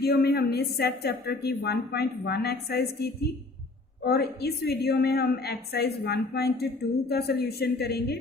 Video में हमने set chapter की 1.1 एक्सरसाइज की थी और इस वीडियो में हम एक्सरसाइज 1.2 का सॉल्यूशन करेंगे।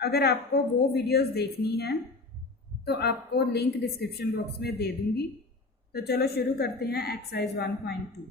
अगर आपको वो वीडियोस देखनी हैं तो आपको लिंक डिस्क्रिप्शन बॉक्स में दे दूंगी। तो चलो शुरू करते हैं एक्सरसाइज 1.2।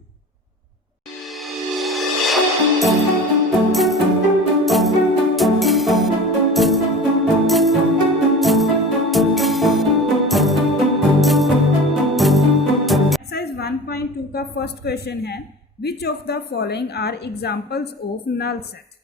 एक्सरसाइज 1.2 का फर्स्ट क्वेश्चन है, which of the following are examples of null set.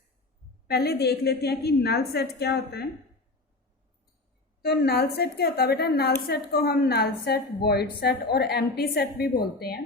पहले देख लेते हैं कि नल सेट क्या होता है। तो नल सेट क्या होता है बेटा, नल सेट को हम नल सेट, वॉइड सेट और एम्प्टी सेट भी बोलते हैं।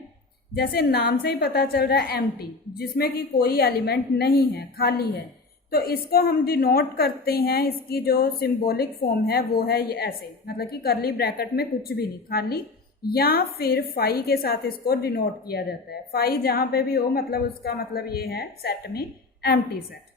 जैसे नाम से ही पता चल रहा है एम्प्टी, जिसमें कि कोई एलिमेंट नहीं है, खाली है, तो इसको हम डिनोट करते हैं। इसकी जो सिंबॉलिक फॉर्म है वो है ये ऐसे, मतलब कि करली ब्रैकेट में कुछ भी नहीं, खाली, या फिर फाई के साथ इसको डिनोट किया जाता है। फाई जहाँ पे भी हो मतलब उसका मतलब ये है सेट में एम्प्टी सेट।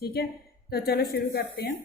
ठीक है, तो चलो शुरू करते हैं।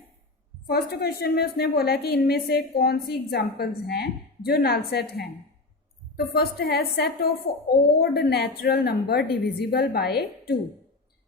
फर्स्ट क्वेश्चन में उसने बोला कि इनमें से कौन सी एग्जांपल्स हैं जो नल सेट हैं। तो फर्स्ट है set of odd natural number divisible by 2।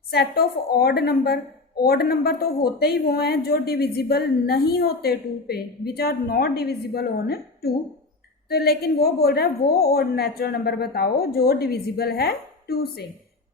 Set of odd number तो होते ही वो हैं जो डिविजिबल नहीं होते 2 पे, which are not divisible on 2। तो लेकिन वो बोल रहा है वो ऑड नेचुरल नंबर बताओ जो डिविजिबल है 2 से।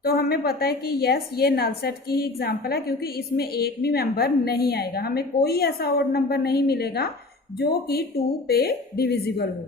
तो हमें पता है कि यस, ये नल सेट की ही एग्जांपल है, क्योंकि इसमें एक भी मेंबर नहीं आएगा। हमें कोई ऐसा ऑड नंबर नहीं मिलेगा जो कि 2 पे डिविजिबल हो।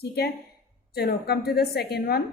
ठीक है, चलो come to the second one.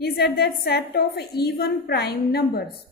He said that set of even prime numbers.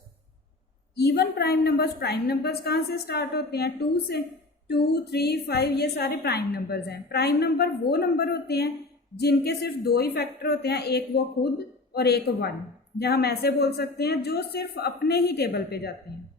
Even prime numbers कहाँ से स्टार्ट होते हैं? 2 से। 2, 3, 5 ये सारे प्राइम नंबर्स हैं। प्राइम नंबर वो नंबर होते हैं जिनके सिर्फ 2 ही फैक्टर होते हैं, एक वो खुद और एक 1, या हम ऐसे बोल सकते हैं जो सिर्फ अपने ही टेबल पे जाते हैं।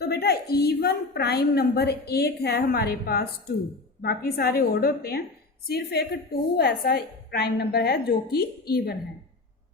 तो बेटा इवन प्राइम नंबर एक है हमारे पास 2, बाकी सारे ओड होते हैं, सिर्फ एक 2 ऐसा प्राइम नंबर है जो कि इवन है।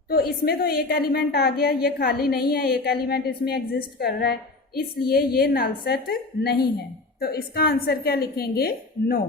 तो इसमें तो एक एलिमेंट आ गया, ये खाली नहीं है, एक एलिमेंट इसमें एग्जिस्ट कर रहा है, इसलिए ये नल सेट नहीं है। तो इसका आंसर क्या लिखेंगे? नो।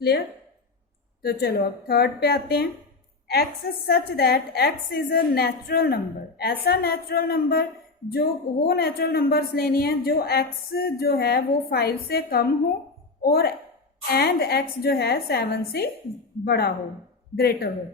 क्लियर? तो चलो अब थर्ड पे आते हैं। X such that x is a natural number. ऐसा नेचुरल नंबर, जो वो नेचुरल नंबर्स लेनी है जो एक्स जो है वो 5 से कम हो और एंड एक्स जो है 7 से बड़ा हो, ग्रेटर हो।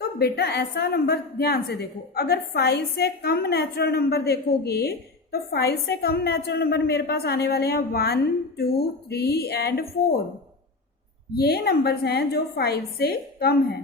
तो बेटा ऐसा नंबर ध्यान से देखो, अगर 5 से कम नेचुरल नंबर देखोगे तो 5 से कम नेचुरल नंबर मेरे पास आने वाले हैं 1, 2, 3 एंड 4। ये नंबर्स हैं जो 5 से कम हैं।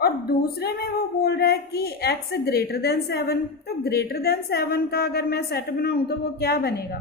और दूसरे में वो बोल रहा है कि x ग्रेटर देन 7। तो ग्रेटर देन 7 का अगर मैं सेट बनाऊं तो वो क्या बनेगा?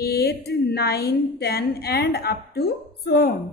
8, 9, 10 and up to so on।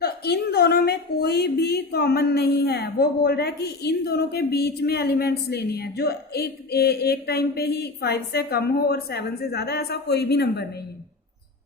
तो इन दोनों में कोई भी कॉमन नहीं है। वो बोल रहा है कि इन दोनों के बीच में एलिमेंट्स लेने हैं जो एक टाइम पे ही 5 से कम हो और 7 से ज्यादा, ऐसा कोई भी नंबर नहीं है।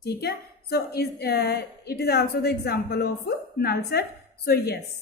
ठीक है, so it is also the example of null set. So yes,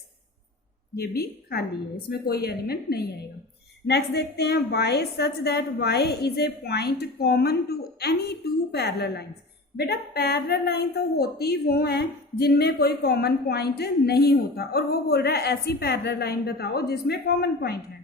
ये भी खाली है, इसमें कोई एलिमेंट नहीं आएगा। नेक्स्ट देखते हैं, y such that y is a point common to any 2 parallel lines. बेटा पैरेलल लाइन तो होती वो हैं जिनमें कोई कॉमन पॉइंट नहीं होता, और वो बोल रहा है ऐसी पैरेलल लाइन बताओ जिसमें कॉमन पॉइंट है।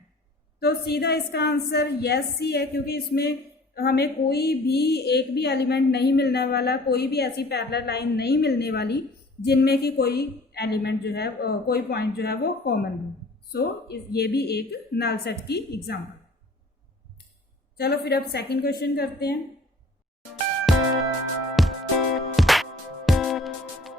तो सीधा इसका आंसर यस ही है, क्योंकि इसमें हमें कोई भी एक भी एलिमेंट नहीं मिलने वाला, कोई भी ऐसी पैरेलल लाइन नहीं मिलने वाली जिनमें कि कोई एलिमेंट जो है, कोई पॉइंट जो है वो कॉमन हो। सो ये भी एक नल सेट की एग्जांपल। चलो फिर अब सेकंड क्वेश्चन करते हैं।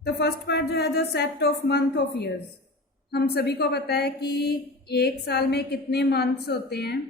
तो फर्स्ट पार्ट जो है, जो set of month of years. हम सभी को पता है कि एक साल में कितने मंथ्स होते हैं?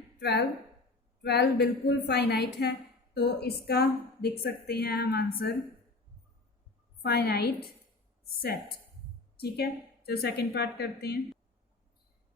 12 बिल्कुल फाइनाइट है, तो इसका लिख सकते हैं हम आंसर फाइनाइट सेट। ठीक है, तो सेकंड पार्ट करते हैं।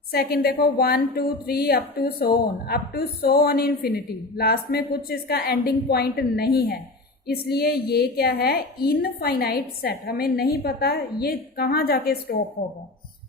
सेकंड देखो, 1, 2, 3 up to so on infinity. Last में कुछ इसका एंडिंग पॉइंट नहीं है, इसलिए ये क्या है? Infinite set. हमें नहीं पता ये कहाँ जाके स्टॉप होगा,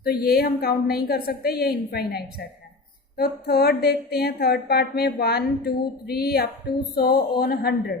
तो ये हम काउंट नहीं कर सकते, ये इनफाइनाइट सेट है। तो थर्ड देखते हैं, थर्ड पार्ट में 1 2 3 अप टू 100 ऑन 100,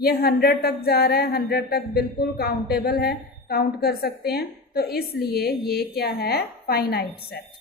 ये 100 तक जा रहा है, 100 तक बिल्कुल काउंटेबल है, काउंट कर सकते हैं, तो इसलिए ये क्या है, फाइनाइट सेट।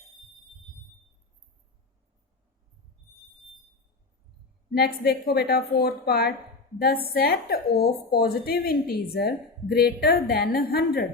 नेक्स्ट देखो बेटा fourth part, the set of positive integer greater than 100।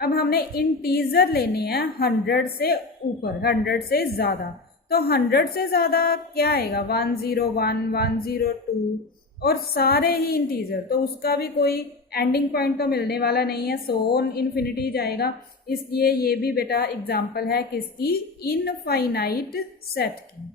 अब हमने इंटीजर लेने हैं 100 से ऊपर, 100 से ज़्यादा, तो 100 से ज़्यादा क्या आएगा, 101 102 और सारे ही इंटीजर, तो उसका भी कोई एंडिंग पॉइंट तो मिलने वाला नहीं है, सो ऑन इन्फिनिटी जाएगा, इसलिए ये भी बेटा एग्जाम्पल है किसकी, इनफाइनाइट सेट की।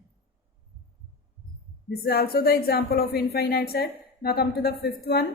This is also the example of infinite set. Now come to the fifth one.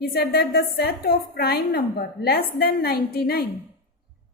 He said that the set of prime number less than 99.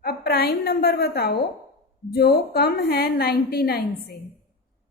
अब प्राइम नंबर बताओ जो कम है 99 से,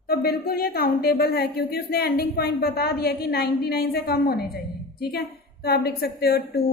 तो बिल्कुल ये काउंटेबल है क्योंकि उसने एंडिंग पॉइंट बता दिया कि 99 से कम होने चाहिए, ठीक है। तो आप लिख सकते हो 2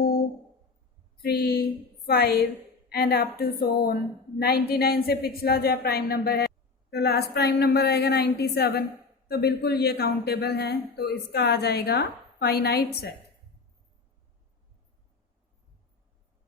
3 5 and up to so on. 99 से पिछला जो है प्राइम नंबर है, तो लास्ट प्राइम नंबर आएगा 97, तो बिल्कुल ये काउंटेबल है, तो इसका आ जाएगा फाइनाइट सेट,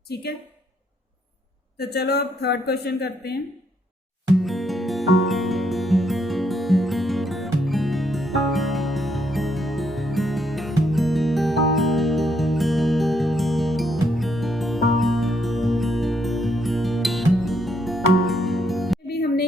ठीक है। तो चलो अब थर्ड क्वेश्चन करते हैं।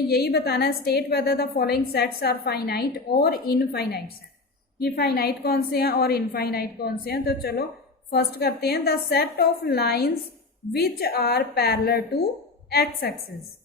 यही बताना है, state whether the following sets are finite और इनफाइनाइट सेट, ये फाइनाइट कौन से हैं और इनफाइनाइट कौन से हैं। तो चलो फर्स्ट करते हैं, the set of lines which are parallel to X axis.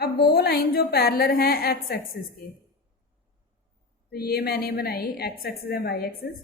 अब वो लाइन जो पैरेलल हैं एक्स एक्सिस के, तो ये मैंने बनाई, एक्स एक्सिस है वाई एक्सिस,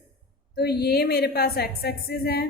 तो ये मेरे पास एक्स एक्सिस है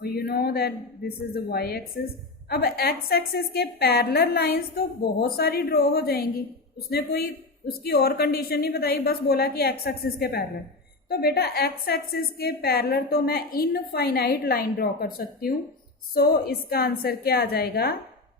और you know that this is the Y axis. अब एक्स एक्सिस के पैरेलल लाइंस तो बहुत सारी ड्रॉ हो जाएंगी, उसने कोई उसकी और कंडीशन नहीं बताई, बस बोला कि एक्स एक्सिस के पैरेलल, तो बेटा एक्स एक्सिस के पैरेलल तो मैं इनफाइनाइट लाइन ड्रॉ कर सकती हूँ, सो इसका आंसर क्या आ जाएगा,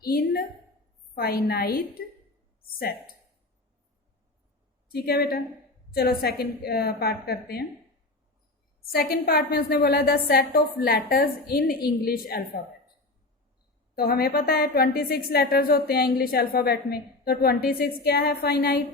इनफाइनाइट सेट, ठीक है बेटा। चलो सेकंड पार्ट करते हैं। सेकंड पार्ट में उसने बोला the set of letters in English alphabet, तो हमें पता है 26 लेटर्स होते हैं इंग्लिश अल्फ़ाबेट में, तो 26 क्या है, फाइनाइट,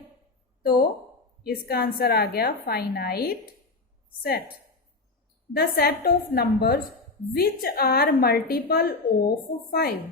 तो इसका आंसर आ गया finite set. The set of numbers which are multiple of 5,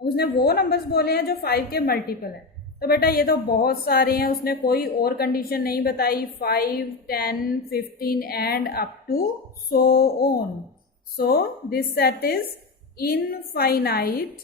उसने वो नंबर्स बोले हैं जो 5 के मल्टीपल है, तो बेटा ये तो बहुत सारे हैं, उसने कोई और कंडीशन नहीं बताई, 5 10 15 and up to so on, so this set is infinite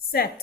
set.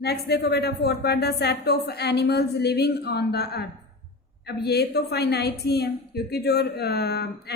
Next देखो बेटा fourth part, the set of animals living on the earth. अब ये तो फाइनाइट ही है क्योंकि जो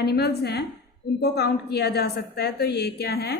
एनिमल्स हैं उनको काउंट किया जा सकता है, तो ये क्या है,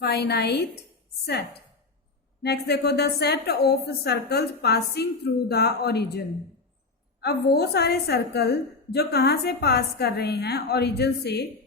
फाइनाइट सेट। नेक्स्ट देखो the set of circles passing through the origin. अब वो सारे सर्कल जो कहाँ से पास कर रहे हैं, ओरिजिन से,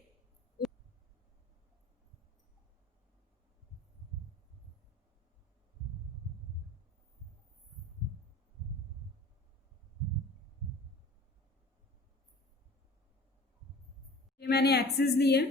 मैंने एक्सिस लिए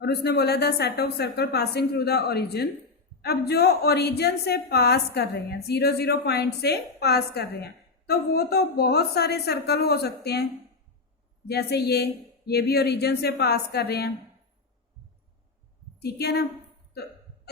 और उसने बोला the set of circle passing through the origin. अब जो ओरिजिन से पास कर रहे हैं, 0 0 पॉइंट से पास कर रहे हैं, तो वो तो बहुत सारे सर्कल हो सकते हैं, जैसे ये भी ओरिजिन से पास कर रहे हैं, ठीक है ना, तो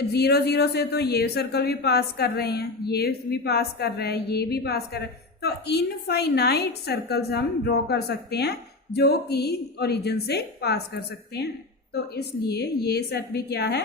0 0 से तो ये सर्कल भी पास कर रहे हैं, ये भी पास कर रहा है, ये भी पास कर रहा है, तो इनफाइनाइट सर्कल्स हम ड्रॉ कर सकते हैं जो कि ओरिजिन से पास कर सकते हैं, तो इसलिए ये सेट भी क्या है,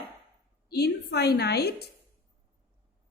इनफाइनाइट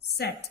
सेट।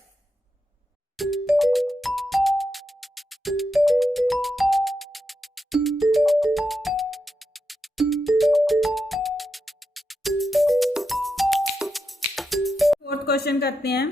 फोर्थ क्वेश्चन करते हैं,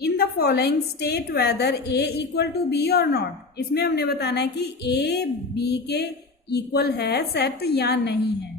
in the following state whether A equal to B और नॉट। इसमें हमने बताना है कि ए बी के इक्वल है सेट या नहीं है।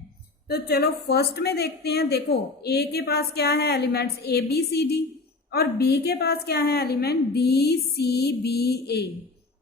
तो चलो फर्स्ट में देखते हैं, देखो ए के पास क्या है elements, A B C D, और बी के पास क्या है element D C B A,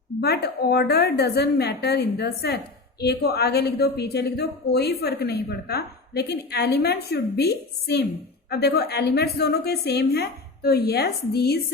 but order doesn't matter in the set. A को आगे लिख दो पीछे लिख दो कोई फर्क नहीं पड़ता, लेकिन एलिमेंट शुड बी सेम। अब देखो एलिमेंट्स दोनों के सेम है तो yes these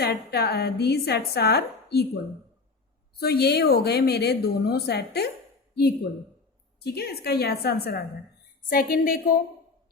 sets are equal. So ये हो गए मेरे दोनों सेट इक्वल। ठीक है, इसका यस आंसर आ गया। सेकंड देखो,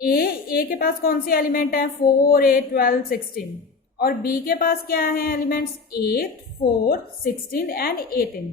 ए के पास कौन सी एलिमेंट है 4 8 12 16, और बी के पास क्या है एलिमेंट्स 8 4 16 एंड 18।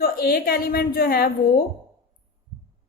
तो एक एलिमेंट जो है वो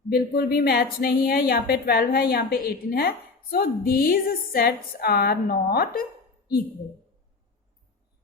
बिल्कुल भी मैच नहीं है, यहाँ पे 12 है यहाँ पे 18 है। So these sets are not equal.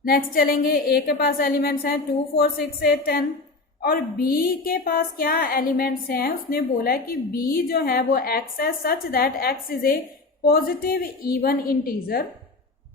Next चलेंगे, ए के पास एलिमेंट्स हैं 2 4 6 8 10, और बी के पास क्या एलिमेंट्स हैं, उसने बोला है कि बी जो है वो एक्स है such that x is a positive even integer.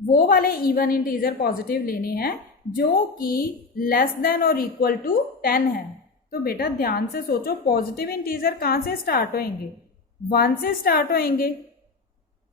वो वाले इवन इंटीजर पॉजिटिव लेने हैं जो कि लेस देन और इक्वल टू 10 है। तो बेटा ध्यान से सोचो, पॉजिटिव इंटीजर कहाँ से स्टार्ट होएंगे 1 से स्टार्ट होएंगे,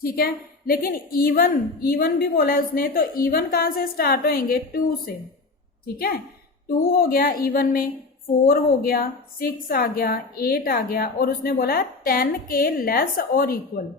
ठीक है, लेकिन इवन भी बोला है उसने, तो इवन कहाँ से स्टार्ट होएंगे 2 से। ठीक है, 2 हो गया इवन में, 4 हो गया, 6 आ गया, 8 आ गया, और उसने बोला 10 के लेस और इक्वल,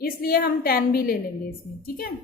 इसलिए हम 10 भी ले लेंगे इसमें। ठीक है,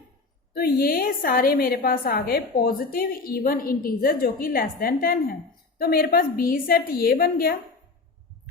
तो ये सारे मेरे पास आ गए पॉजिटिव इवन इंटीजर जो कि लेस देन 10 है। तो मेरे पास बी सेट ये बन गया।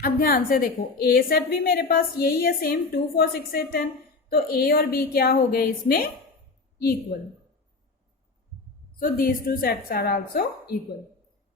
अब ध्यान से देखो, ए सेट भी मेरे पास यही है सेम 2 4 6 8 10, तो ए और बी क्या हो गए इसमें equal. So these two sets are also equal.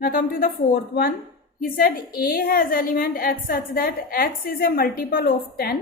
Now come to the fourth one. He said A has element x such that x is a multiple of 10,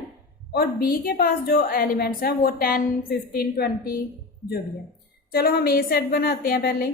और B के पास जो एलिमेंट्स हैं वो 10 15 20 जो भी है। चलो हम A सेट बनाते हैं पहले।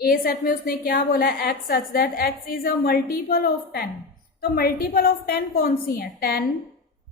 A सेट में उसने क्या बोला है x such that x is a multiple of 10। तो मल्टीपल ऑफ 10 कौन सी हैं 10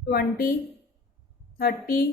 20 30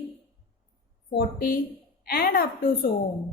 40 and up to so on.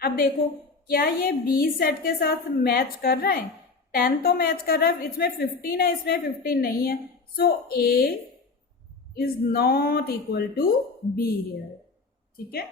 अब देखो क्या ये B सेट के साथ मैच कर रहा है, 10 तो मैच कर रहा है, इसमें 15 है इसमें 15 नहीं है। So A is not equal to B here. ठीक है,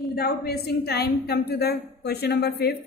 without wasting time come to the question number 5th।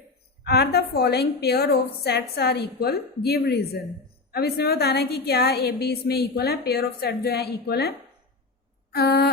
are the following pair of sets are equal, give reason। अब इसमें बताना है कि क्या ए बी इसमें इक्वल है, पेयर ऑफ सेट जो है इक्वल है,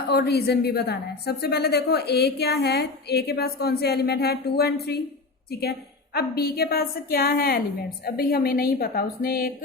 और रीजन भी बताना है। सबसे पहले देखो ए क्या है, ए के पास कौन से एलिमेंट है 2 और 3। ठीक है, अब बी के पास क्या है एलिमेंट्स अभी हमें नहीं पता, उसने एक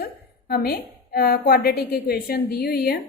हमें क्वाड्रेटिक इक्वेशन दी हुई है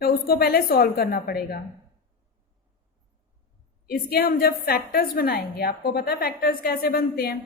तो उसको पहले सॉल्व करना पड़ेगा। इसके हम जब फैक्टर्स बनाएंगे, आपको पता है फैक्टर्स कैसे बनते हैं।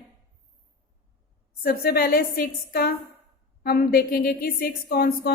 सबसे पहले 6 का हम देखेंगे कि 6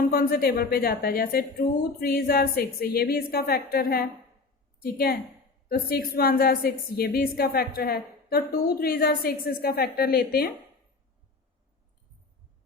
कौन से टेबल पे जाता है, जैसे 2 3s are 6 ये भी इसका फैक्टर है। ठीक है, तो 6 1s are 6 ये भी इसका फैक्टर है, तो 2 3s are 6 इसका फैक्टर लेते हैं।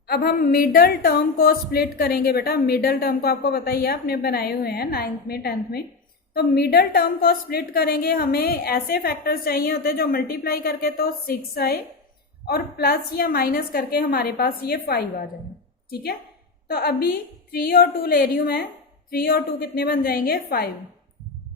अब हम मिडल टर्म को स्प्लिट करेंगे। बेटा मिडल टर्म को आपको पता ही है, आपने बनाए हुए हैं 9th में 10th में। तो मिडल टर्म को स्प्लिट करेंगे, हमें ऐसे फैक्टर्स चाहिए होते हैं जो मल्टीप्लाई करके तो 6 आए और प्लस या माइनस करके हमारे पास ये 5 आ जाए। ठीक है, तो अभी 3 और 2 ले रही हूँ मैं, 3 और 2 कितने बन जाएंगे 5।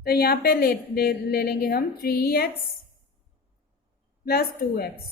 तो यहाँ पे ले लेंगे हम 3x प्लस 2x।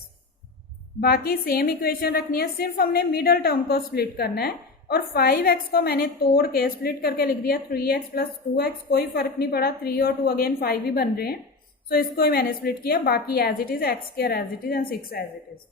बाकी सेम इक्वेशन रखनी है, सिर्फ हमने मिडल टर्म को स्प्लिट करना है। और 5x को मैंने तोड़ के स्प्लिट करके लिख दिया 3x प्लस 2x, कोई फर्क नहीं पड़ा, 3 और 2 अगेन 5 ही बन रहे हैं। सो इसको ही मैंने स्प्लिट किया, बाकी as it is x square as it is and 6 as it is.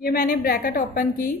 ये मैंने ब्रैकेट ओपन की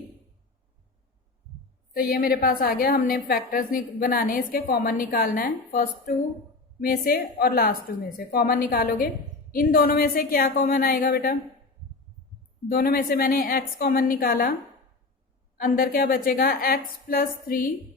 तो ये मेरे पास आ गया। हमने फैक्टर्स बनाने, इसके कॉमन निकालना है, फर्स्ट 2 में से और लास्ट 2 में से कॉमन निकालोगे। इन दोनों में से क्या कॉमन आएगा बेटा, दोनों में से मैंने x कॉमन निकाला, अंदर क्या बचेगा x प्लस 3,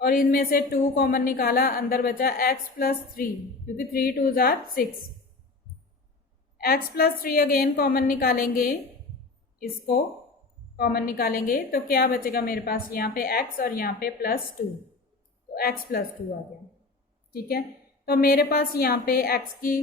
और इनमें से 2 कॉमन निकाला, अंदर बचा x प्लस 3 क्योंकि 3 2s are 6। x plus 3 again common निकालेंगे, इसको कॉमन निकालेंगे तो क्या बचेगा मेरे पास, यहाँ पे x और यहाँ पे प्लस 2, तो x प्लस 2 आ गया। ठीक है, तो मेरे पास यहाँ पे x की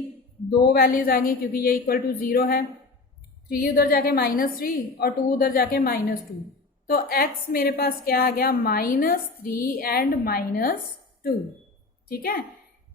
2 वैल्यूज आ गई क्योंकि ये इक्वल टू 0 है। 3 उधर जाके -3 और 2 उधर जाके -2, तो x मेरे पास क्या आ गया -3 एंड -2। ठीक है,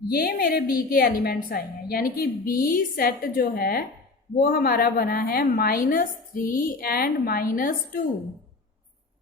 ये मेरे b के एलिमेंट्स आए हैं, यानी कि b सेट जो है वो हमारा बना है -3 एंड -2,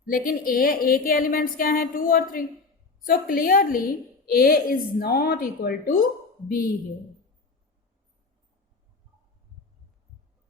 लेकिन a के एलिमेंट्स क्या हैं 2 और 3, so clearly a is not equal to b है।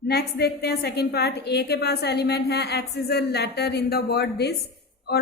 नेक्स्ट देखते हैं सेकंड पार्ट। ए के पास एलिमेंट है x is a letter in the word this, और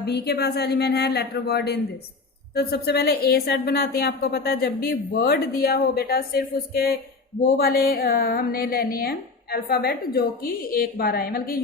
b के पास एलिमेंट है लेटर वर्ड इन दिस। तो सबसे पहले ए सेट बनाते हैं। आपको पता है जब भी वर्ड दिया हो बेटा सिर्फ उसके वो वाले हमने लेने हैं अल्फ़ाबेट जो कि एक बार आए, मतलब कि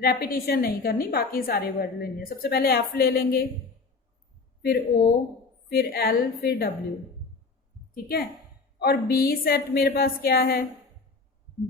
रेपिटेशन नहीं करनी, बाकी सारे वर्ड लेने हैं। सबसे पहले एफ ले लेंगे, फिर ओ, फिर एल, फिर डब्ल्यू। ठीक है, और बी सेट मेरे पास क्या है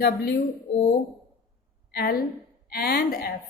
W, O, L and F।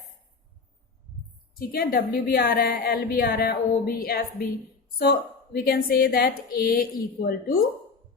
ठीक है, W भी आ रहा है, L भी आ रहा है, O भी, F भी, so we can say that A equal to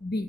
B।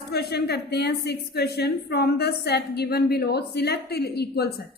Question करते हैं 6th question. From the set given below select equal set.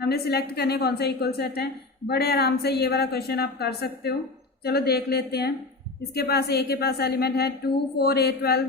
हमने सिलेक्ट करने कौन सा इक्वल सेट है, बड़े आराम से ये वाला क्वेश्चन आप कर सकते हो। चलो देख लेते हैं। इसके पास ए के पास एलिमेंट है 2, 4, 8, 12।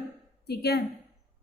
ठीक है,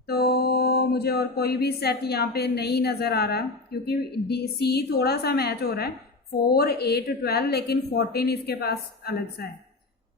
तो मुझे और कोई भी सेट यहाँ पे नहीं नज़र आ रहा, क्योंकि सी थोड़ा सा मैच हो रहा है, 4, 8, 12, लेकिन 14 इसके पास अलग सा है।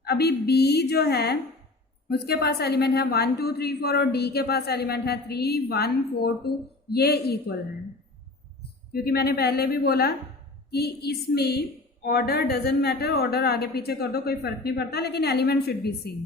अभी बी जो है उसके पास एलिमेंट है 1, 2, 3, 4, और डी के पास एलिमेंट है 3, 1, 4, 2। ये इक्वल है, क्योंकि मैंने पहले भी बोला कि इसमें ऑर्डर डजंट मैटर, ऑर्डर आगे पीछे कर दो कोई फर्क नहीं पड़ता, लेकिन एलिमेंट शुड बी सेम।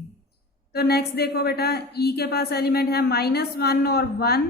तो नेक्स्ट देखो बेटा, ई के पास एलिमेंट है -1 और 1,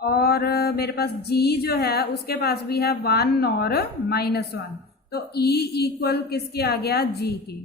और मेरे पास जी जो है उसके पास भी है 1 और -1, तो ई इक्वल किसके आ गया जी के,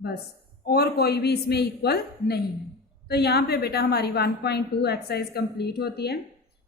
बस, और कोई भी इसमें इक्वल नहीं है। तो यहाँ पे बेटा हमारी 1.2 एक्सरसाइज कंप्लीट होती है।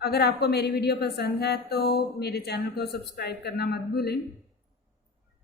अगर आपको मेरी वीडियो पसंद है तो मेरे चैनल को सब्सक्राइब करना मत भूलें।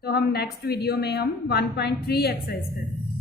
तो हम नेक्स्ट वीडियो में हम 1.3 एक्सरसाइज करें।